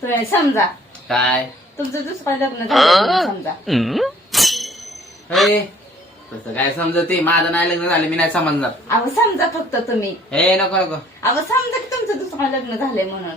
तुम्ही समजा काय तुमचं दुसरं लग्न झालं समजा. तसं काय समजते माझं नाही लग्न झालं मी नाही समजणार. अहो समजा फक्त तुम्ही. हे नको नको अहो समजा की तुमचं दुसरं लग्न झालंय म्हणून.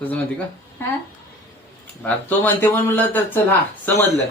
तुझं म्हणते का हा आता तो म्हणते म्हणून म्हणलं तर चल हा समजलं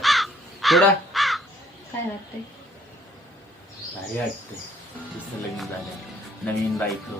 थोडा काय वाटतंय. भारी वाटतंय दुसरं लग्न झालं नवीन बायको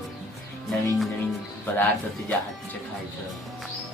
नवीन नवीन पदार्थ तुझ्या हातचे खायचं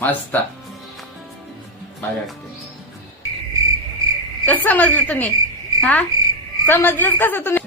मस्त भारी वाटतंय. कसं समजलं तुम्ही. हा समजलंच कसं तुम्ही.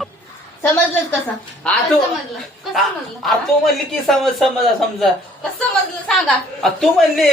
समजलंच कसं. कसं समजलं कसं समजलं. तू म्हणली की समजा समजा कसं समजलं सांगा. तू म्हणली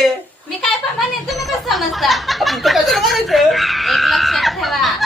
मी काय पण म्हणे तुम्ही कसं समजता. तू काय म्हणायचं एक लक्षात ठेवा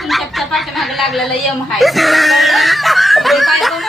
तुमच्या पाठीमागे लागलेला यम आहे.